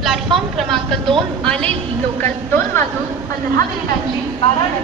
Platform क्रमांक 2 आलेली local 2 वाजून 15 मिनिटांची 12.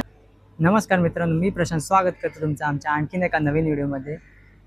नमस्कार मित्रांनो, मी प्रशांत स्वागत करतो तुमचं आमच्या आणखीन एका नवीन व्हिडिओमध्ये.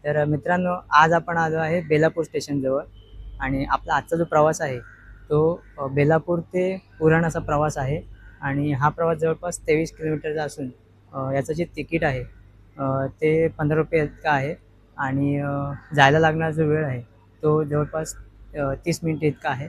तर मित्रांनो, आज आपण आलो आहे बेलापूर स्टेशनजवळ आणि आपला आजचा जो प्रवास आहे तो बेलापूर ते उरण असा प्रवास आहे आणि हा प्रवास जवळपास 23 किलोमीटरचा असून याचं जे तिकीट आहे ते 15 रुपये इतका आहे आणि जायला लागणारा जो वेळ आहे तो जवळपास 30 मिनिट इतका आहे.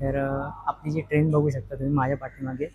तर आपली जी ट्रेन बघू शकता तुम्ही माझ्या पाठीमागे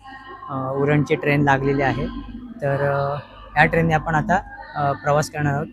उरणची ट्रेन लागलेली आहे. तर ह्या ट्रेनने आपण आता प्रवास करणार आहोत.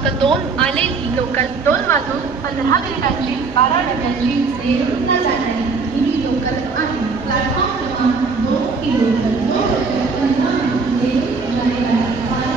क्रमांक 2 आलेली लोकल 2 वाजून 15 मिनिटांची 12 डब्यांची देहूला जाणारी ही लोकल आहे. प्लॅटफॉर्म क्रमांक 2 ही लोकल 2 वाजून 15 मिनिटे जाणारी 12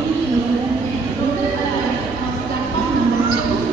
ही लोकल आहे. प्लॅटफॉर्म नंबर 2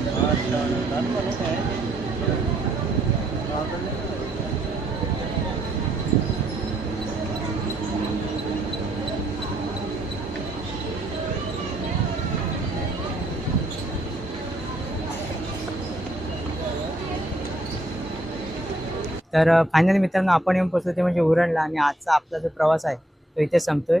तर फायनली मित्रांनो आपण येऊन पोहोचलो ते म्हणजे उरणला, आणि आजचा आपला जो प्रवास आहे तो इथे संपतोय.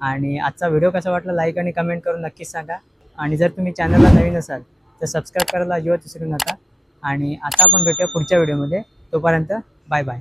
आणि आजचा व्हिडिओ कसा वाटला लाईक आणि कमेंट करून नक्कीच सांगा. आणि जर तुम्ही चॅनलला नवीन असाल तर सबस्क्राईब करायला अजिबात विसरू नका. आणि आता आपण भेटूया पुढच्या व्हिडिओमध्ये. तोपर्यंत बाय बाय.